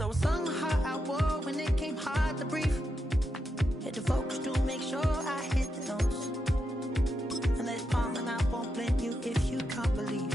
So sung hard I wore when it came hard to breathe. Hit the focus to make sure I hit the notes. And let's palm and I won't blame you if you can't believe.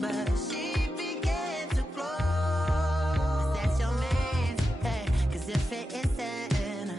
But she began to flow. That's your man, hey, 'cause if it isn't,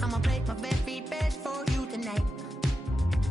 I'ma play my very best for you tonight.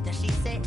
Then she say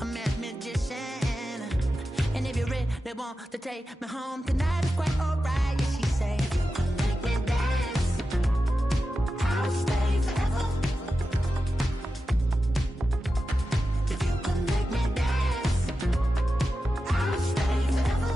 I'm a magician, and if you're ready, they want to take me home tonight. It's quite alright. Yeah, she say, if you can make me dance, I'll stay forever. If you can make me dance, I'll stay forever.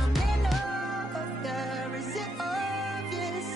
I'm in love, girl, is it obvious?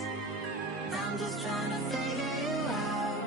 I'm just trying to figure you out.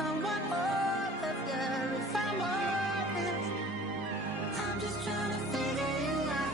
I want all of you if I'm honest. I'm just trying to figure you out.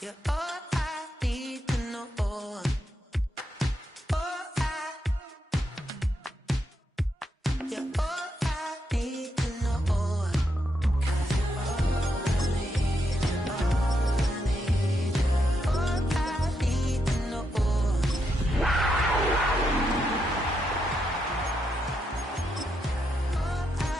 You're all I need to know. You're all I need to know.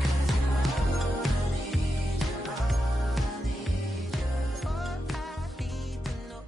'Cause you're all I need, you're all I need, you're all I need to know.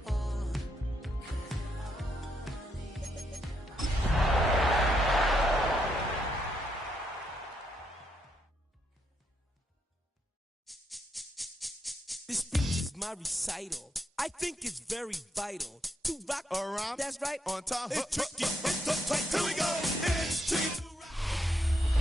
This speech is my recital. I think it's very vital to rock around. That's right. On time. It's tricky. It's so tight. Here we go. It's tricky to rock.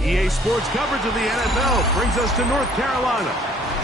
EA Sports coverage of the NFL brings us to North Carolina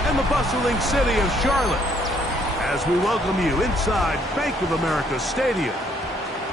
and the bustling city of Charlotte as we welcome you inside Bank of America Stadium,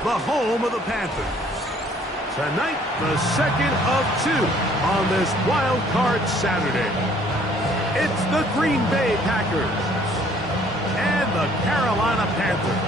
the home of the Panthers. Tonight, the second of two on this wild card Saturday. It's the Green Bay Packers and the Carolina Panthers.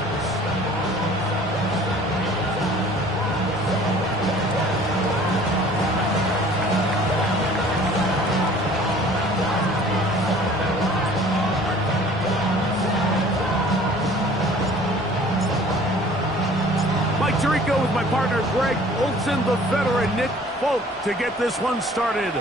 Mike Tirico with my partner Greg Olson, the veteran Nick Folk to get this one started.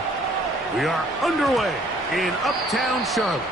We are underway in Uptown Charlotte.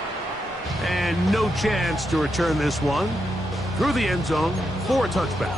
And no chance to return this one through the end zone for a touchback.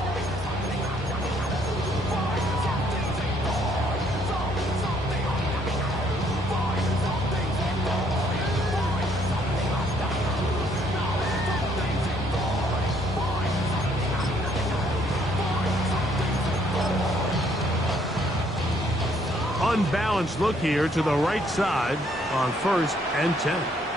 Unbalanced look here to the right side on 1st and 10.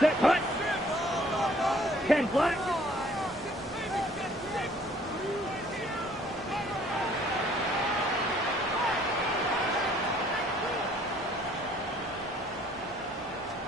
Set cut. 10 black.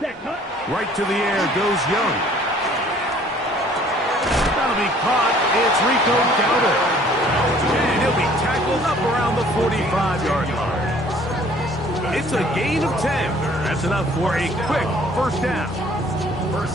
Set cut. Right to the air goes Young. That'll be caught. It's Rico Dowdle. And he'll be tackled up around the 45-yard line. It's a gain of 10. That's enough for a quick first down.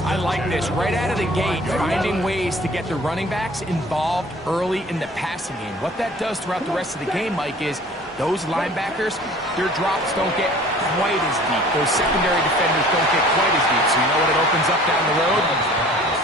I like this. Right out of the gate, finding ways to get the running backs involved early in the passing game. What that does throughout the rest of the game, Mike, is those linebackers, their drops don't get quite as deep. Those secondary defenders don't get quite as deep. So you know what it opens up down the road?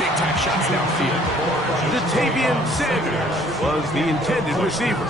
Big-time shots downfield. Jatavian Sanders was the intended receiver.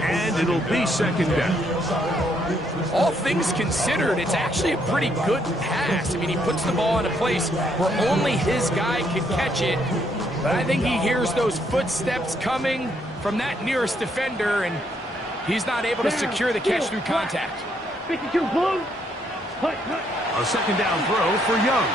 And it'll be second down. All things considered, it's actually a pretty good pass. I mean, he puts the ball in a place where only his guy can catch it. But I think he hears those footsteps coming from that nearest defender, and he's not able to secure the catch through contact. 52 blue. Hut. A second down throw for Young.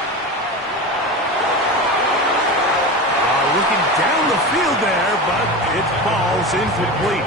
Looking down the field there, but it falls incomplete.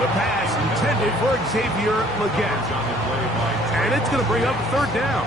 The pass intended for Xavier Legette. And it's going to bring up third down.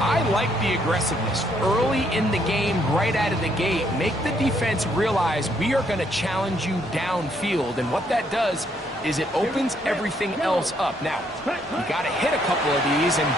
I like the aggressiveness early in the game, right out of the gate. Make the defense realize we are going to challenge you downfield. And what that does, is it opens everything else up. Now, you got to hit a couple of these, and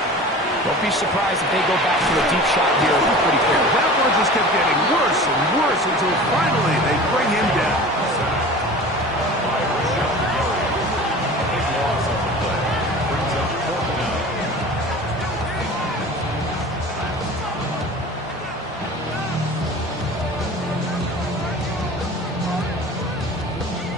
don't be surprised if they go back to a deep shot here pretty quick. That one just kept getting worse and worse until finally they bring him down.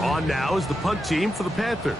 On now is the punt team for the Panthers.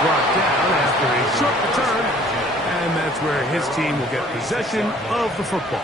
Brought down after a short return, and that's where his team will get possession of the football.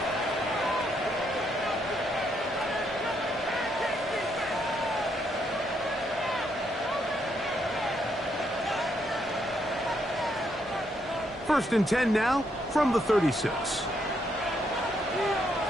First and 10 now from the 36.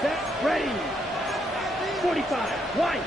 Set, ready. 45, wide.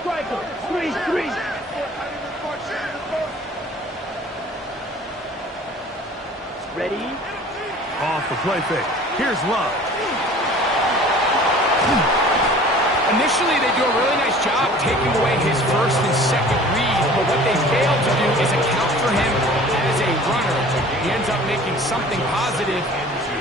Striker, 3-3. Ready? Off the play fake. Here's Love. Initially, they do a really nice job taking away his first and second read, but what they fail to do is account for him as a runner. He ends up making something positive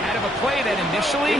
out of a play that initially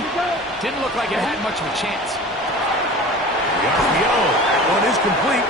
didn't look like it had much of a chance. The RPO. That one is complete.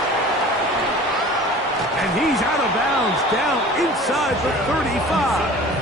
And he's out of bounds down inside the 35.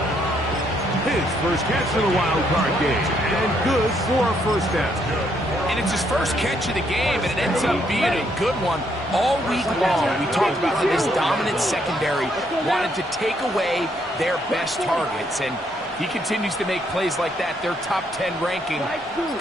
His first catch in the wild card game, and good for a first down. And it's his first catch of the game, and it ends up being a good one. All week long, we talked about how this dominant secondary wanted to take away their best targets, and he continues to make plays like that. Their top 10 ranking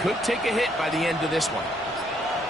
could take a hit by the end of this one.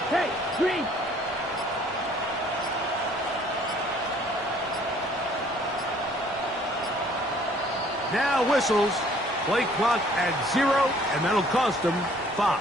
Hey, green. Now whistles. Play clock at 0, and that'll cost them 5.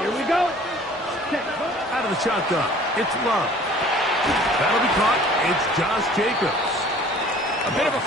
Here we go. Out of the shotgun, it's Love. That'll be caught. It's Josh Jacobs. A bit of a...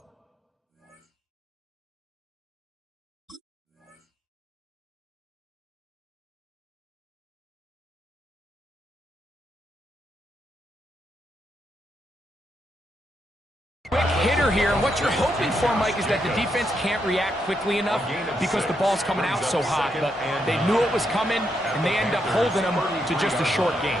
quick hitter here, and what you're hoping for, Mike, is that the defense can't react quickly enough because the ball's coming out so hot, but they knew it was coming, and they end up holding them to just a short game.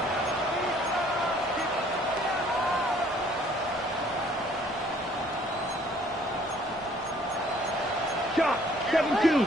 Shot, 7-2.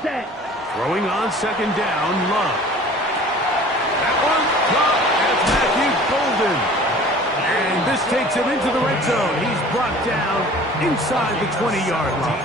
Set. Throwing on second down, Love. That one caught. That's Matthew Golden. And this takes him into the red zone. He's brought down inside the 20-yard line.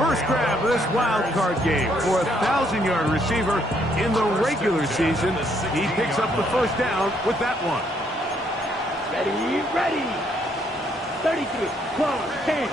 First grab of this wild card game for a 1,000-yard receiver in the regular season. He picks up the first down with that one. Ready, ready. 33, 12, 10.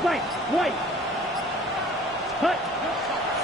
Right, white. Hut.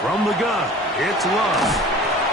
From the gun, it's Love.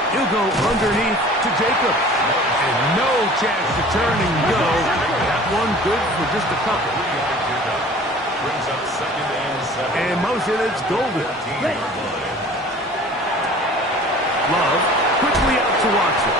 He'll go underneath to Jacobs. And no chance to turn and go. That one good for just a couple. And motion, it's Golden. Love quickly out to Watson.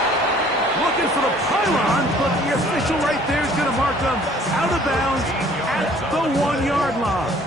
Looking for the pylon, but the official right there is going to mark him out of bounds at the 1-yard line.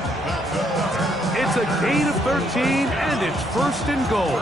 It's a gain of 13, and it's first and goal.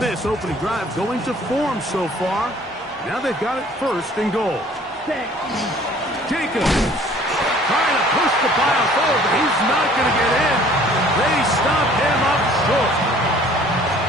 This opening drive going to form so far. Now they've got it first and goal. Jacobs trying to push the pile forward, but he's not going to get in. They stop him up short.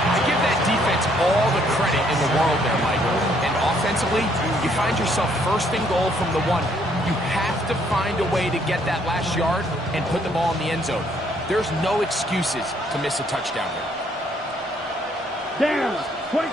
I give that defense all the credit in the world there, Michael. And defensively, you find yourself first and goal from the 1. You have to find a way to get that last yard and put the ball in the end zone. There's no excuses to miss a touchdown here. Down. 20.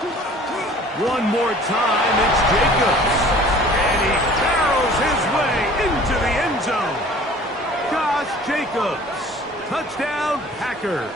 One more time, it's Jacobs. And he barrels his way into the end zone. Josh Jacobs. Touchdown, Packers.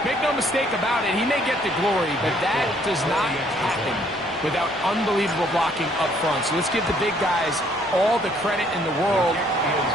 Make no mistake about it, he may get the glory, but that does not happen without unbelievable blocking up front. So let's give the big guys all the credit in the world.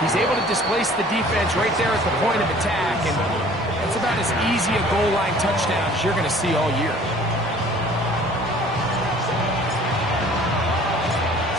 He's able to displace the defense right there at the point of attack, and that's about as easy a goal line touchdown as you're going to see all year.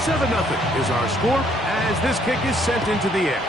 7-0 is our score as this kick is sent into the air.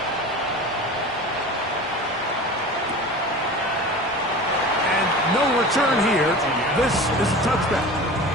No return here. This is a touchback.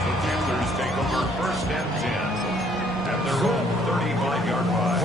The Panthers take over first and 10 at their own 35-yard line.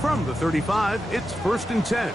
From the 35, it's first and 10.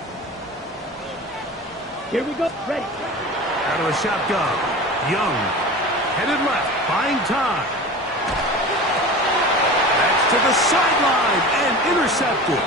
Here we go. Ready. Out of the shotgun. Young. Headed left. Buying time. To the sideline and intercepted.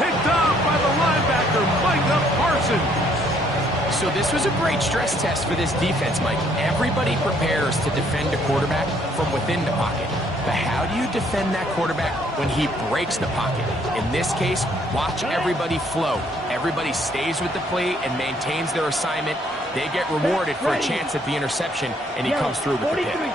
Picked up by the linebacker, Micah Parsons. So this was a great stress test for this defense, Mike. Everybody prepares to defend a quarterback from within the pocket. But how do you defend that quarterback when he breaks the pocket? In this case, watch everybody flow. Everybody stays with the play and maintains their assignment. They get rewarded for a chance at the interception, and he comes through with the pick.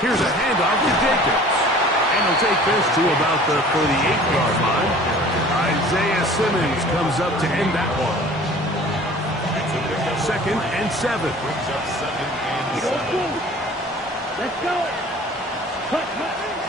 Here's a handoff to Jacobs. And he'll take this to about the 38-yard line. Isaiah Simmons comes up to end that one. 2nd and 7. Let's go.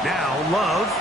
Now Love.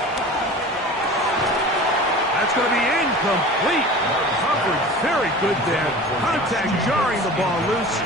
That's going to be incomplete. Coverage very good there. Contact jarring the ball loose.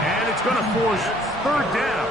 And it's going to force 3rd down.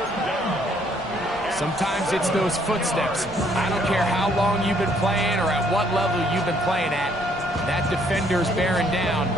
Sometimes it's those footsteps. I don't care how long you've been playing or at what level you've been playing at. That defender's bearing down.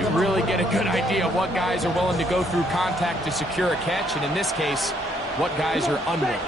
You really get a good idea of what guys are willing to go through contact to secure a catch, and in this case, what guys are unwilling.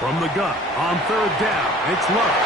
From the gun on 3rd down, it's Love.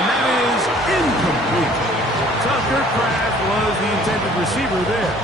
And that is incomplete. Tucker Kraft was the intended receiver there.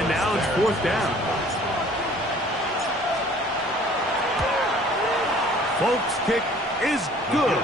And now it's 4th down. Folks' kick is good.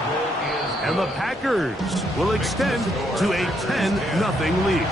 And the Packers will extend to a 10-0 lead.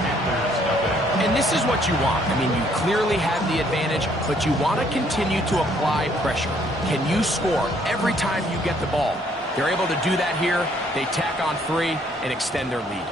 And this is what you want. I mean, you clearly have the advantage, but you want to continue to apply pressure. Can you score every time you get the ball? They're able to do that here. They tack on 3 and extend their lead.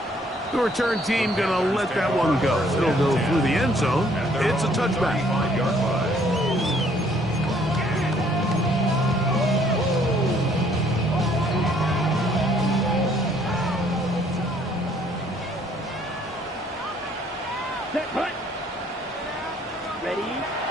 The return team going to let that one go. It'll go through the end zone. It's a touchback.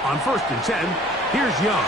On 1st and 10, here's Young.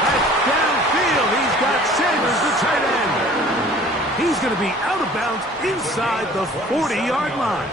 That's downfield. He's got Sanders, the tight end. He's going to be out of bounds inside the 40-yard line.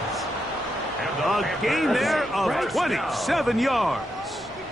A gain there of 27 yards.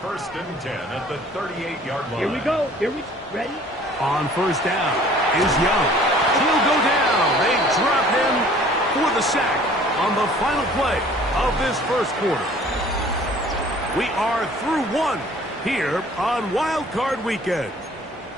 1st and 10 at the 38-yard line. Here we go. Ready? On 1st down is Young. He'll go down. They drop him for the sack on the final play of this 1st quarter. We are through 1 here on Wild Card Weekend.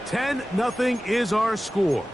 10-0 is our score.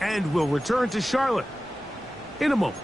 And we'll return to Charlotte in a moment.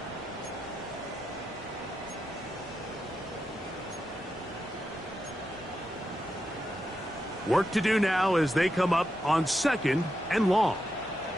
Work to do now as they come up on 2nd and long.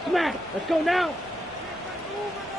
Smack. Let's go now.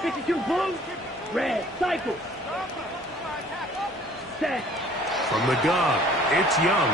52 blue. Red. Cycle. Set. From the gun, it's Young.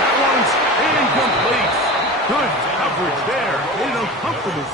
That one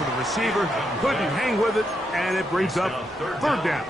for the receiver. Couldn't hang with it, and it brings up third down.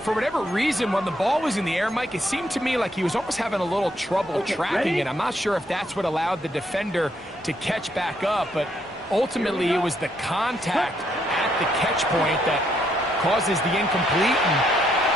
For whatever reason, when the ball was in the air, Mike, it seemed to me like he was almost having a little trouble tracking it. I'm not sure if that's what allowed the defender to catch back up, but ultimately it was the contact at the catch point that causes the incomplete, and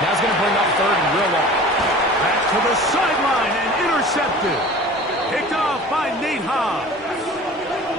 now it's going to bring up third and real long. Back to the sideline and intercepted. Picked off by Nate Hobbs.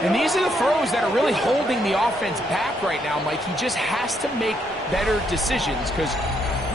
And these are the throws that are really holding the offense back right now, Mike. He just has to make better decisions because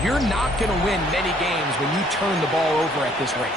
you're not going to win many games when you turn the ball over at this rate.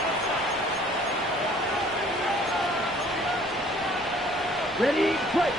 Ready, play.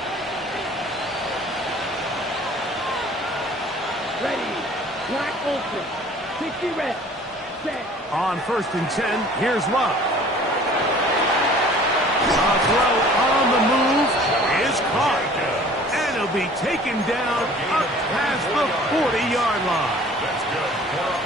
Ready, black open, 60 red, set. On 1st and 10, here's Love. A throw on the move is caught. And he'll be taken down up past the 40-yard line.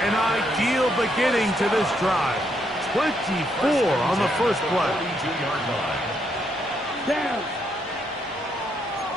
An ideal beginning to this drive. 24 on the first play. Down.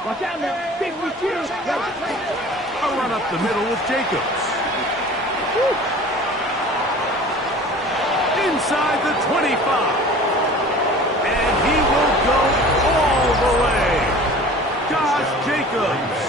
Watch out now. 52. A run up the middle with Jacobs. Woo. Inside the 25. And he will go all the way. Josh Jacobs.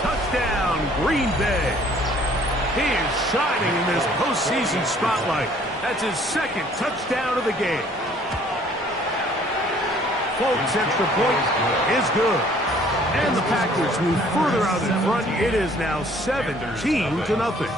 Touchdown, Green Bay. He is shining in this postseason spotlight. That's his second touchdown of the game. Folks, extra point is good. And the Packers move further out in front. It is now 17-0.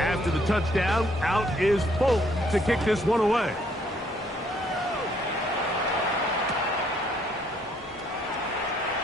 After the touchdown, out is Folk to kick this one away.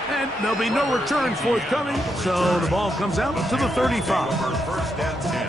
And there'll be no returns forthcoming, so the ball comes out to the 35. First and 10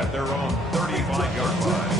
at their own 35-yard line.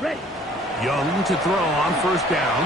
Ready. Young to throw on 1st down.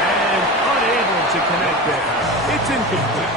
And unable to connect there. It's incomplete.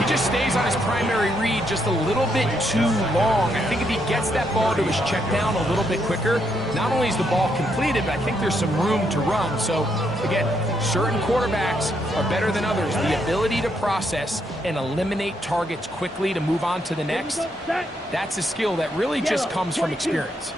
He just stays on his primary read just a little bit too long. I think if he gets that ball to his check down a little bit quicker, not only is the ball completed, but I think there's some room to run. So, again, certain quarterbacks are better than others. The ability to process and eliminate targets quickly to move on to the next, that's a skill that really just comes from experience.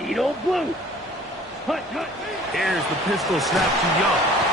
Edo blue. Hut, hut. Here's the pistol snap to Young.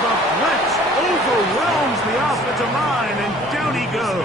The blitz overwhelms the offensive line, and down he goes.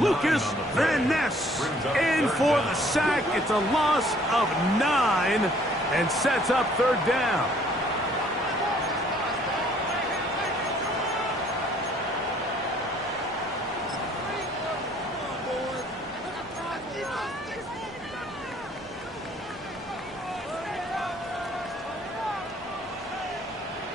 Lucas Van Ness in for the sack. It's a loss of 9 and sets up 3rd down.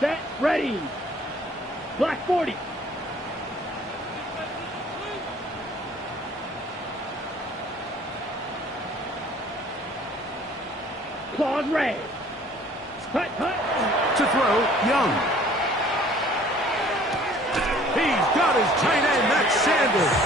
Set, ready. Black 40. Claws red. Hut, hut. To throw, Young. He's got his tight end, that's Sanders.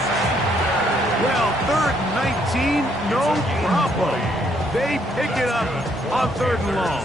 Well, 3rd and 19, no problem. They pick it up on 3rd and long.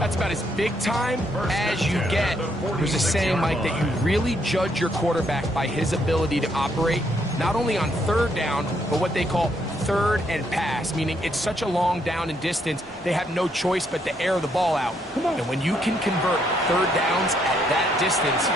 That's about as big time as you get. There's a saying, Mike, that you really judge your quarterback by his ability to operate not only on 3rd down, but what they call 3rd and pass, meaning it's such a long down and distance, they have no choice but to air the ball out. And when you can convert 3rd downs at that distance,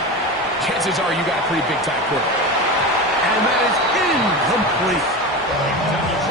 chances are you got a pretty big-time quarterback. And that is incomplete.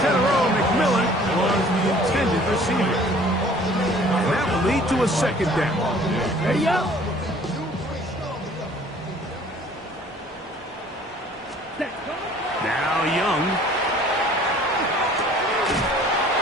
Tedero McMillan was the intended receiver. That will lead to a 2nd down. Ready up. Now Young.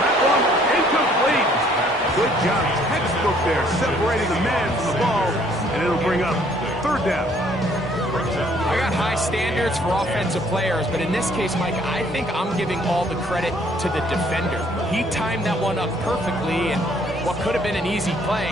That one incomplete. Good job, textbook there, separating the man from the ball, and it'll bring up 3rd down. I got high standards for offensive players, but in this case, Mike, I think I'm giving all the credit to the defender. He timed that one up perfectly, and what could have been an easy play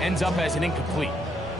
ends up as an incomplete.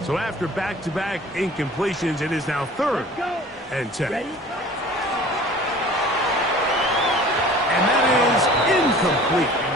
So after back-to-back incompletions, it is now 3rd and 10. Ready? And that is incomplete.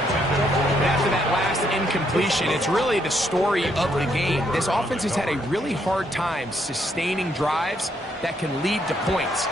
After that last incompletion, it's really the story of the game. This offense has had a really hard time sustaining drives that can lead to points.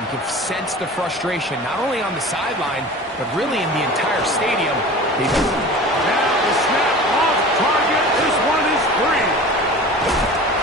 You can sense the frustration, not only on the sideline, but really in the entire stadium. Now the snap off target. This one is free.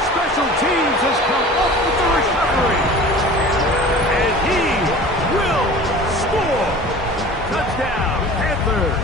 Special teams has come up with the recovery. And he will score. Touchdown, Panthers.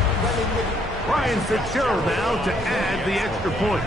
Ryan Fitzgerald now to add the extra point.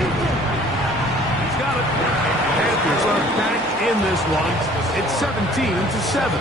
He's got it. Panthers are back in this one. It's 17-7.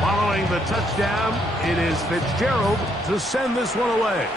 Following the touchdown, it is Fitzgerald to send this one away.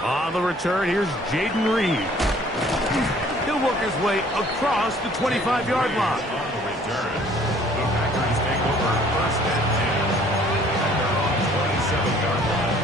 On the return, here's Jaden Reed. He'll work his way across the 25-yard line. On the return, the Packers take over 1st and 10 at their own 27-yard line.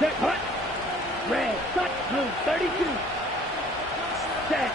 Set, hut. Red, shot, blue, 32. Set.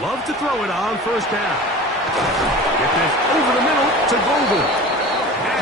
Love to throw it on 1st down. Get this over the middle to Golden.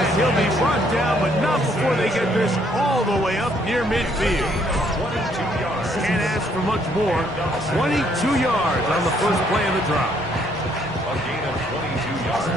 And he'll be brought down, but not before they get this all the way up near midfield. Can't ask for much more. 22 yards on the first play of the drive. A gain of 22 yards.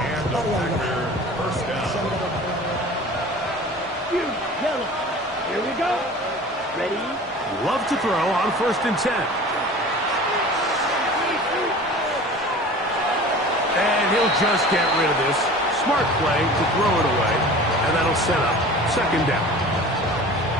And the Packer 1st down. Yellow. Here we go. Ready? Love to throw on 1st and 10. And he'll just get rid of this. Smart play to throw it away. And that'll set up 2nd down.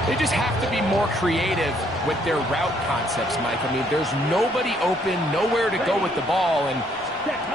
They just have to be more creative with their route concepts, Mike. I mean, there's nobody open, nowhere to go with the ball, and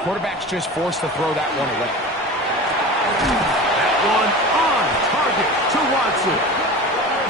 quarterback's just forced to throw that one away. That one on target to Watson.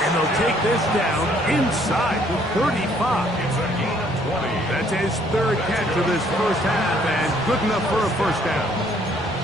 And they'll take this down inside the 35. It's a gain of 20. That's his 3rd catch of this first half, and good enough for a 1st down.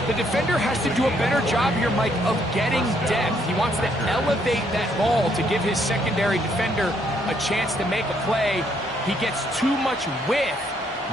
The defender has to do a better job here, Mike, of getting depth. He wants to elevate that ball to give his secondary defender a chance to make a play. He gets too much width,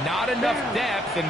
not enough depth, and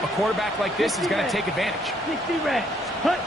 a quarterback like this is going to take advantage. 60 red. Hut.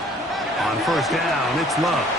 On 1st down, it's Love.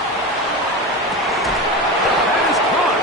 That is caught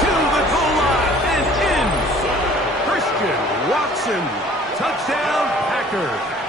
to the goal line and in. Christian Watson, touchdown Packers.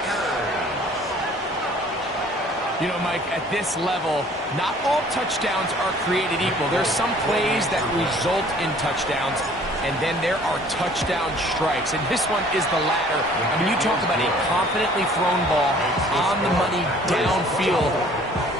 You know, Mike, at this level, not all touchdowns are created equal. There's some plays that result in touchdowns, and then there are touchdown strikes, and this one is the latter. I mean, you talk about a confidently thrown ball on the money downfield.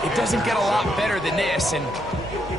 It doesn't get a lot better than this, and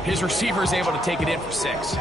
his receiver is able to take it in for 6.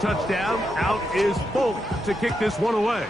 Touchdown, out is Folk to kick this one away.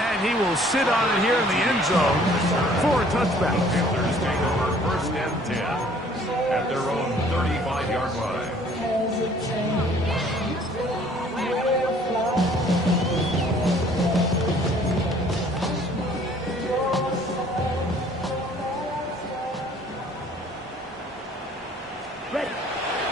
And he will sit on it here in the end zone for a touchback. Panthers take over 1st and 10 at their own 35-yard line.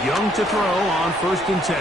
Young to throw on 1st and 10.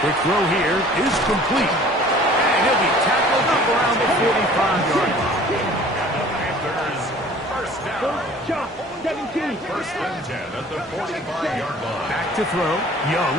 Quick throw here is complete. And he'll be tackled up around the 45-yard line. And the Panthers 1st down. Shot. 17. 1st and 10 at the 45-yard line. Back to throw. Young.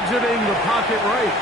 Exiting the pocket right.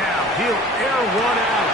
Now he'll air one out.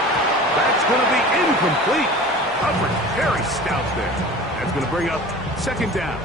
That's going to be incomplete. Coverage very stout there. That's going to bring up 2nd down.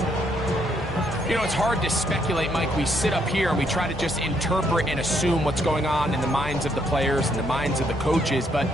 You know, it's hard to speculate, Mike. We sit up here and we try to just interpret and assume what's going on in the minds of the players and the minds of the coaches, but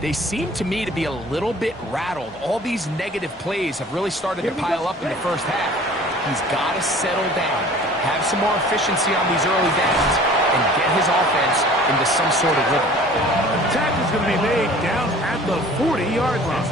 they seem to me to be a little bit rattled. All these negative plays have really started to pile up in the first half. He's got to settle down, have some more efficiency on these early downs, and get his offense into some sort of rhythm. The tackle's going to be made down at the 40-yard line.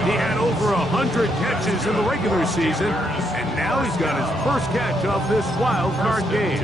He had over 100 catches in the regular season, and now he's got his first catch of this wild card game.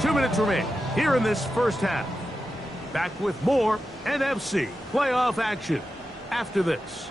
2 minutes remain here in this first half. Back with more NFC playoff action after this.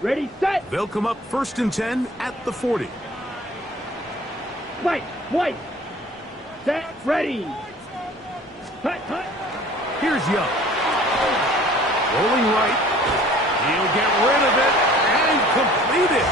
Ready, set. They'll come up 1st and 10 at the 40. White. Set, ready. Hut. Here's Young. Rolling right. He'll get rid of it and complete it.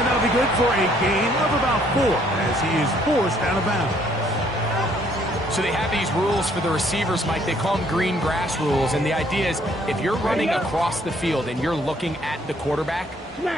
And that'll be good for a gain of about 4 as he is forced out of bounds. So they have these rules for the receivers, Mike. They call them green grass rules. And the idea is if you're running across the field and you're looking at the quarterback,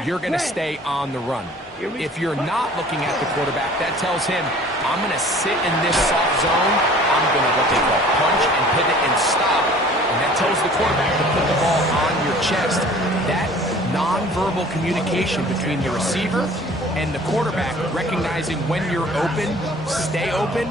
you're going to stay on the run. If you're not looking at the quarterback, that tells him, I'm going to sit in this soft zone. I'm going to what they call punch and pivot and stop. And that tells the quarterback to put the ball on your chest. That nonverbal communication between the receiver and the quarterback, recognizing when you're open, stay open,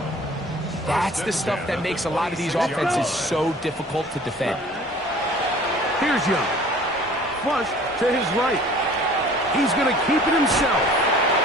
that's the stuff that makes a lot of these offenses so difficult to defend. Here's Young. Flush to his right. He's going to keep it himself.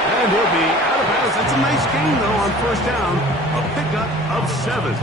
And he'll be out of bounds. That's a nice gain, though, on first down. A pickup of 7.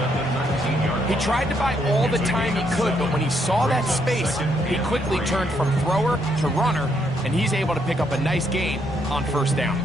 He tried to buy all the time he could, but when he saw that space, he quickly turned from thrower to runner, and he's able to pick up a nice gain on first down.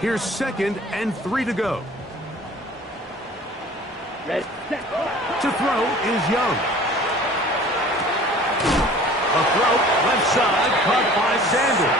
Here's 2nd and 3 to go. To throw is Young. A throw, left side, caught by Sanders.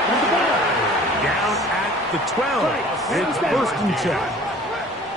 Down at the 12. It's 1st and 10.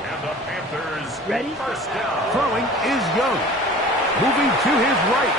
And the Panthers Ready? first down. Throwing is Young. Moving to his right.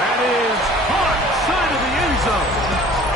That is hard side of the end zone.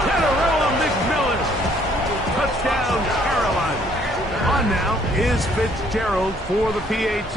Catarella McMillan. Touchdown, Carolina. On now is Fitzgerald for the PAT.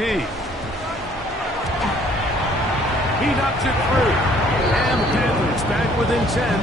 He knocks it through. And the Panthers back within 10.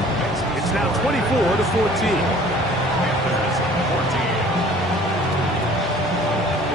It's now 24-14. Panthers 14.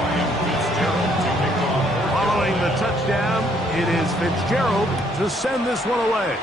Ryan Fitzgerald to kick off. Following the touchdown, it is Fitzgerald to send this one away.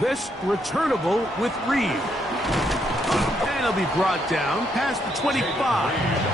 This returnable with Reed. And he'll be brought down past the 25.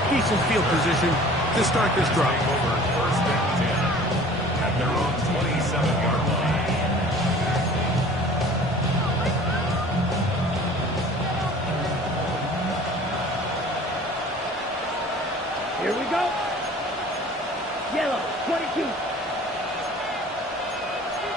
Decent field position to start this drive. Over 1st and 10 at their own 27-yard line. Here we go. Yellow, 22.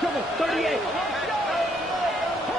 Trouble, 38.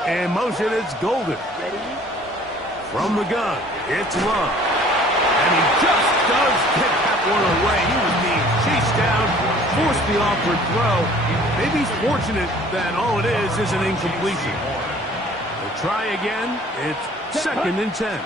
In motion, it's Golden. Ready? From the gun, it's Love. And he just does get that one away. He was being chased down, forced the awkward throw. Maybe he's fortunate that all it is an incompletion. They'll try again. It's 2nd and 10.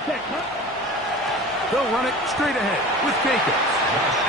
They'll run it straight ahead with Jacobs.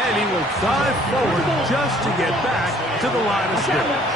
And he will dive forward just to get back to the line of scrimmage.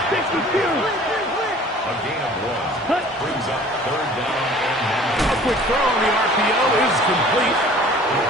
A gain of 1 brings up 3rd down and 9. A quick throw on the RPO is complete.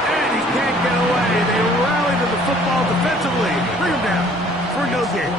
And he can't get away. They rally to the football defensively. Bring him down for no gain.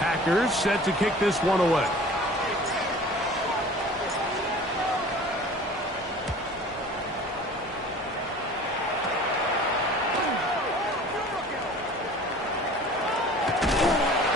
Packers set to kick this one away.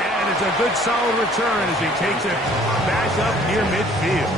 And it's a good solid return as he takes it back up near midfield.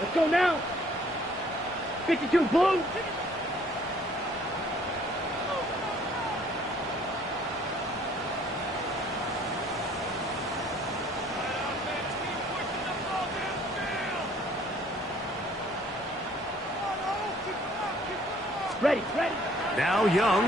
Let's go now. 52 blue. Ready, ready. Now Young.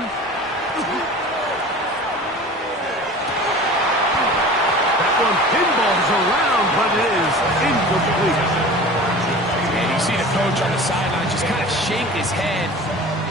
That one pinballs around, but it is incomplete. And you see the coach on the sideline just kind of shake his head.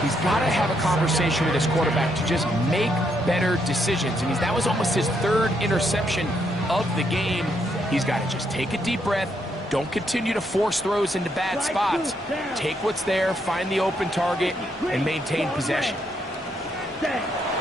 He's got to have a conversation with his quarterback to just make better decisions. I mean, that was almost his third interception of the game. He's got to just take a deep breath. Don't continue to force throws into bad spots. Take what's there, find the open target, and maintain possession.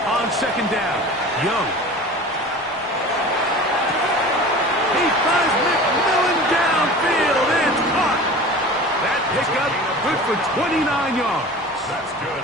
On second down, Young. He finds McMillan downfield. It's caught. That pickup good for 29 yards. That's good.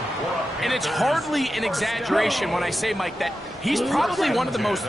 And it's hardly an exaggeration when I say, Mike, that he's probably one of the most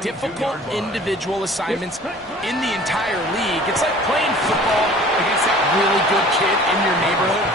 difficult individual assignments in the entire league. It's like playing football against that really good kid in your neighborhood.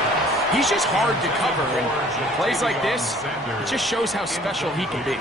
He's just hard to cover, and plays like this, it just shows how special he can be.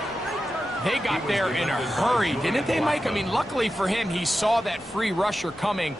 They got there in a hurry, didn't they, Mike? I mean, luckily for him, he saw that free rusher coming,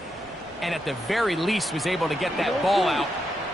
and at the very least was able to get that ball out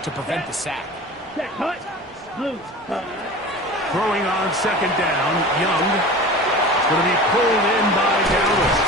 to prevent the sack. Throwing on second down, Young. It's going to be pulled in by Dallas.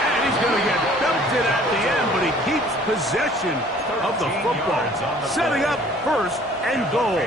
And he's going to get belted at the end, but he keeps possession of the football. Setting up first and goal.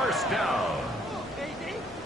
First down.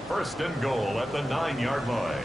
First and goal at the 9-yard line.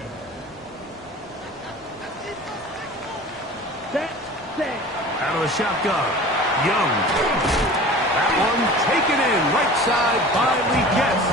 Out of the shotgun, Young. That one taken in right side by Lee Guess.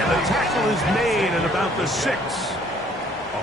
And the tackle is made at about the 6. A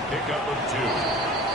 pickup of 2.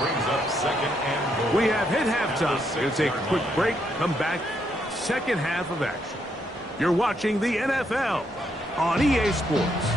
Brings up second and goal. We have hit halftime. We'll take a quick break. Come back. Second half of action. You're watching the NFL on EA Sports.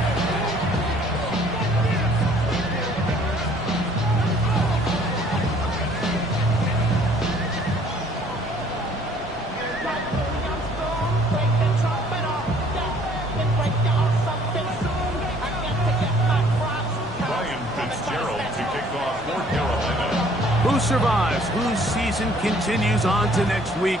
Survives, whose season continues on to next week.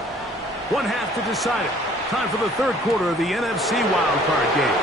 One half to decide it. Time for the third quarter of the NFC wildcard game.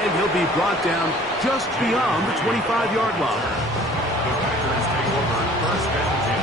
And he'll be brought down just beyond the 25-yard line. The Packers take over first and 10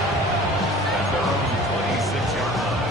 at their own 26-yard line.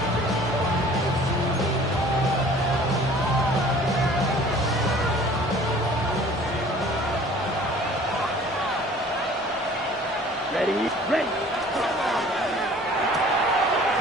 Ready, ready.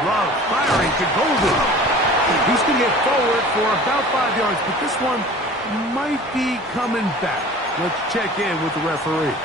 Love firing to Golden. He's going to get forward for about 5 yards, but this one might be coming back. Let's check in with the referee.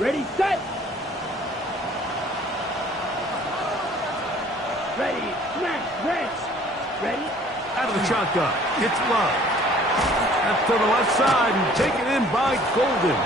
Ready, set. Ready, smash, ranch. Ready. Out of the shotgun, it's Love. That's to the left side and taken in by Golden.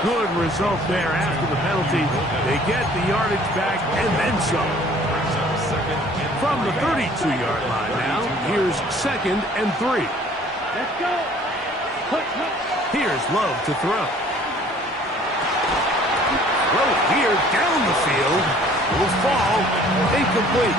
Good result there after the penalty. They get the yardage back and then some. From the 32-yard line now, here's second and 3. Let's go. Here's Love to throw. Well, here down the field will fall incomplete.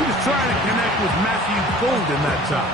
He was trying to connect with Matthew Golden that time.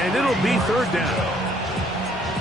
And it'll be third down.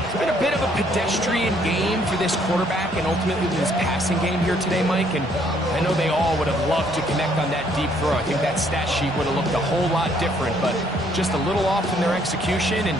It's been a bit of a pedestrian game for this quarterback and ultimately his passing game here today, Mike. And I know they all would have loved to connect on that deep throw. I think that stat sheet would have looked a whole lot different, but just a little off in their execution and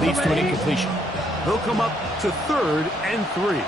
leads to an incompletion. He'll come up to third and 3.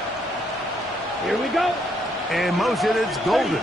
Here we go. And motion, it's Golden. This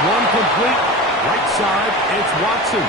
one complete. Right side, it's Watson.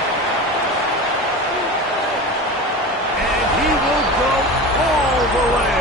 And he will go all the way.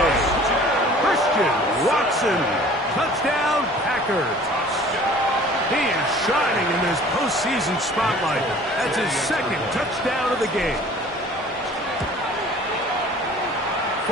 Christian Watson. Touchdown, Packers. He is shining in this postseason spotlight. That's his second touchdown of the game.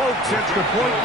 Folks' extra point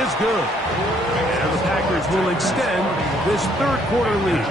is good. And the Packers will extend this third quarter lead.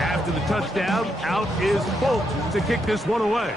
After the touchdown, out is Folk to kick this one away.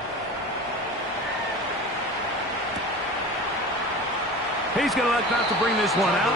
He's going to elect not to bring this one out.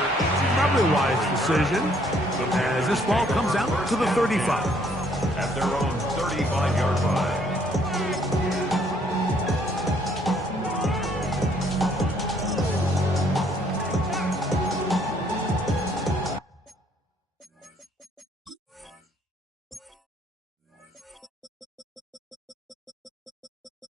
Probably a wise decision as this ball comes out to the 35. At their own 35-yard line.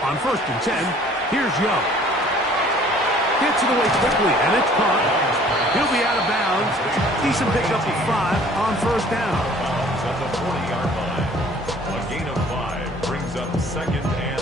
On 1st and 10, here's Young. Gets it away quickly, and it's caught. He'll be out of bounds. Decent pickup of 5 on 1st down. At the 40-yard line. A gain of 5 brings up 2nd and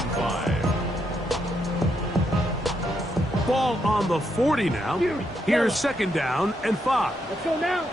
5. Ball on the 40 now. Here's 2nd down and 5. Let's go now.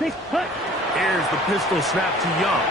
Big cut. Here's the pistol snap to Young.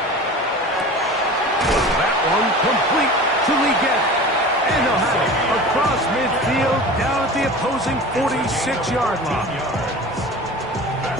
That one complete to Leggett. And he'll have it across midfield down at the opposing 46-yard line.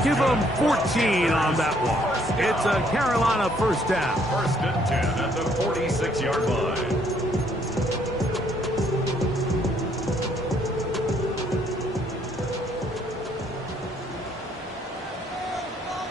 Give them 14 on that one. It's a Carolina 1st down. 1st and 10 at the 46-yard line.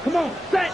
Come on, set.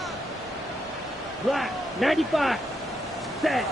Black, 95. Set.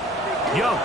Young.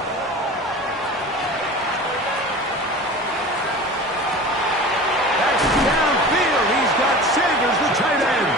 That's downfield. He's got Sanders, the tight end.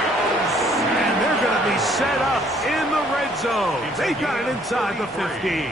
And they're going to be set up in the red zone. They got it inside the 15.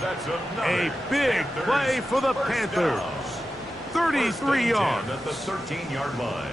That's A big play for the Panthers. 33 yards. At the 13-yard line.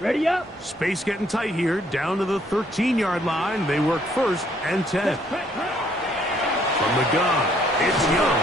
Ready up. Space getting tight here. Down to the 13-yard line. They work 1st and 10. From the gun, it's Young.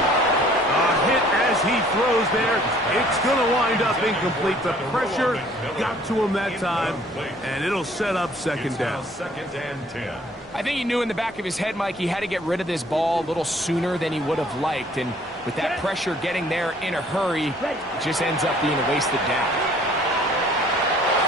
A hit as he throws there. It's going to wind up incomplete. The pressure got to him that time, and it'll set up 2nd down. 2nd and 10. I think he knew in the back of his head, Mike, he had to get rid of this ball a little sooner than he would have liked. And with that pressure getting there in a hurry, it just ends up being a wasted down.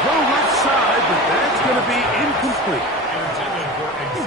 Throw left side, but that's going to be incomplete.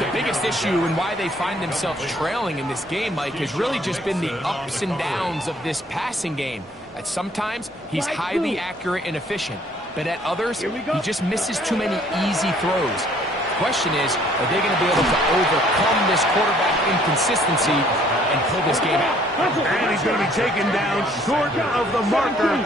The biggest issue and why they find themselves trailing in this game, Mike, has really just been the ups and downs of this passing game. At sometimes, he's highly accurate and efficient, but at others, he just misses too many easy throws. The question is, are they going to be able to overcome this quarterback inconsistency and pull this game out? And he's going to be taken down short of the marker, and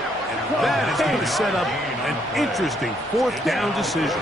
that is going to set up an interesting 4th down decision.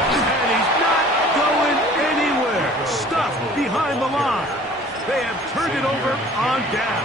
And he's not going anywhere. Stuffed behind the line. They have turned it over on down.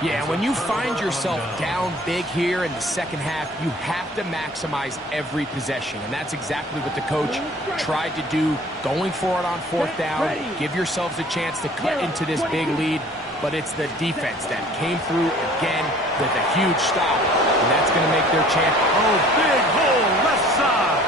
Yeah, when you find yourself down big here in the second half, you have to maximize every possession. And that's exactly what the coach tried to do, going for it on 4th down. Give yourselves a chance to cut into this big lead. But it's the defense that came through again with a huge stop. And that's going to make their chance. Oh, big hole left side.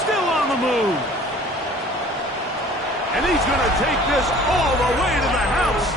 Still on the move. And he's going to take this all the way to the house.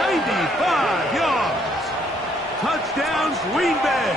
95 yards. Touchdown, Green Bay.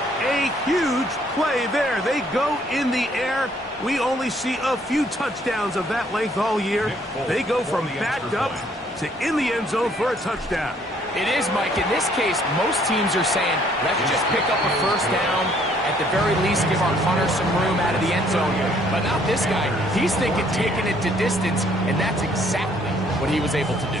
A huge play there. They go in the air. We only see a few touchdowns of that length all year. They go from backed up to in the end zone for a touchdown. It is, Mike. In this case, most teams are saying, let's just pick up a 1st down, At the very least, give our punter some room out of the end zone. But not this guy. He's thinking taking it to distance, and that's exactly what he was able to do.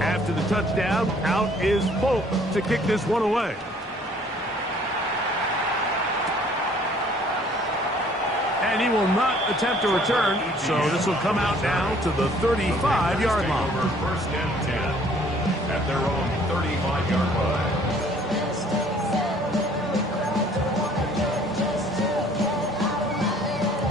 After the touchdown, out is Folk to kick this one away. And he will not attempt a return, so this will come out now to the 35-yard line. First and 10 at their own 35-yard line.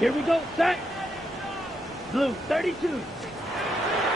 Here we go, set. Blue 32.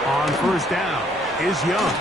On first down is Young.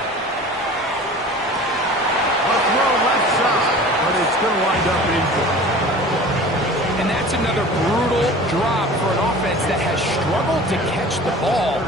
A throw left side, but it's going to wind up incomplete. And that's another brutal drop for an offense that has struggled to catch the ball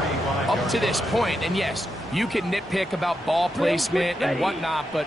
up to this point. And yes, you can nitpick about ball placement and whatnot, but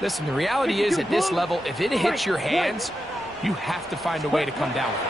listen, the reality is at this level, if it hits your hands, you have to find a way to come down with it.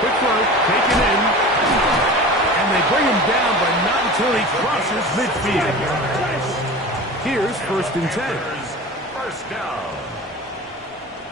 Quick throw, taken in, and they bring him down, but not until he crosses midfield. Here's first and 10. First down.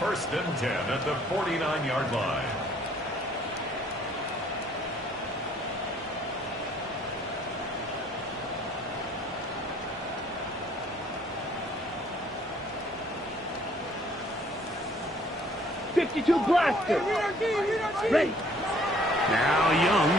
First and 10 at the 49-yard line. '52 blaster. Ready. Now Young.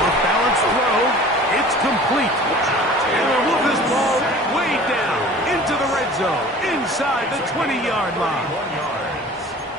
Off-balance throw. It's complete. And they'll move this ball way down into the red zone, inside the 20-yard line.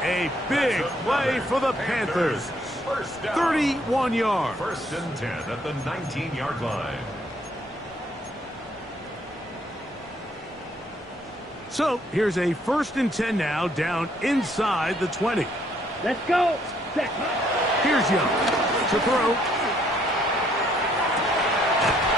A big play for the Panthers. 31 yards. First and 10 at the 19-yard line. So here's a first and 10 now, down inside the 20. Let's go. Set. Here's Young to throw.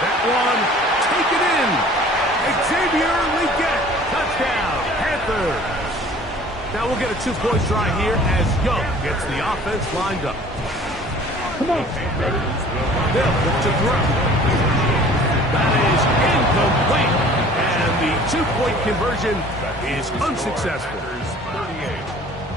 That one, take it in. Xavier Leggett, touchdown, Panthers. Now we'll get a 2-point try here as Young gets the offense lined up. Come on. They'll look to throw. That is incomplete. And the 2-point conversion is unsuccessful.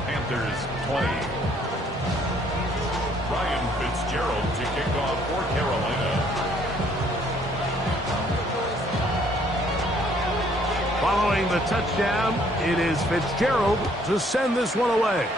Panthers 20. Ryan Fitzgerald to kick off for Carolina. Following the touchdown, it is Fitzgerald to send this one away.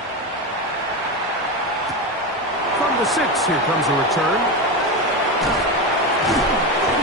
From the 6, here comes a return.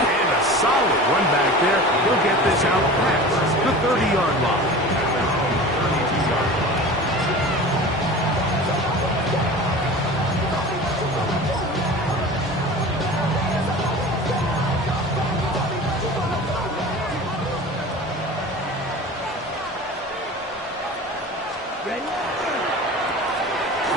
And a solid run back there. He'll get this out past the 30-yard line.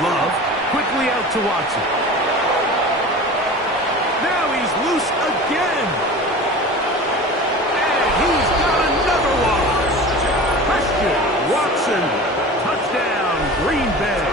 Love quickly out to Watson. Now he's loose again. And he's got another one. Christian Watson. Touchdown, Green Bay.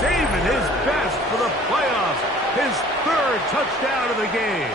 Saving his best for the playoffs. His 3rd touchdown of the game.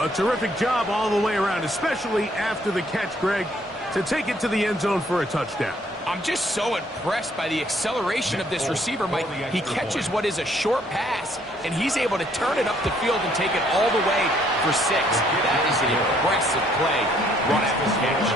A terrific job all the way around, especially after the catch, Greg, to take it to the end zone for a touchdown. I'm just so impressed by the acceleration of this receiver, Mike. He catches what is a short pass, and he's able to turn it up the field and take it all the way for 6. That is an impressive play run after catch.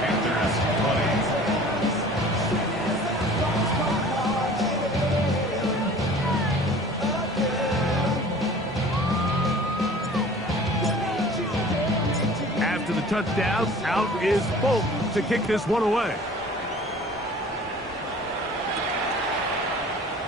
Panthers 20. After the touchdown, out is Folk to kick this one away.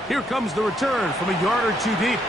Here comes the return from a yard or 2 deep.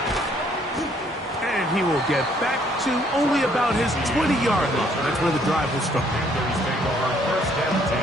And And he will get back to only about his 20-yard line. That's where the drive will start. Panthers take over first and 10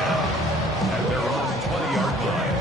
at their own 20-yard line.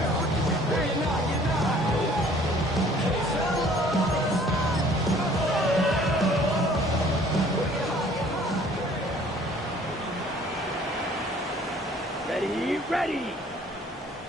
Ready.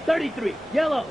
33, yellow.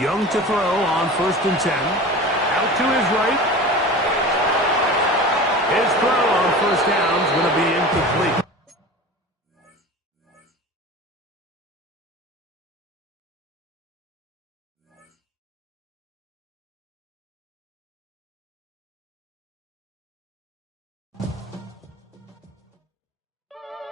Young to throw on first and 10. Out to his right. His throw on first down is going to be incomplete.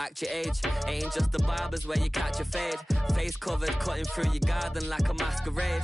Act your age, ain't just the barbers where you catch a fade. Face covered, cutting through your garden like a masquerade.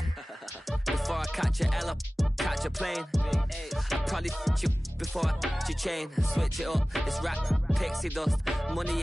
Before I catch a L up, catch a plane. I probably you before I your chain. Switch it up, it's rap, pixie dust, money.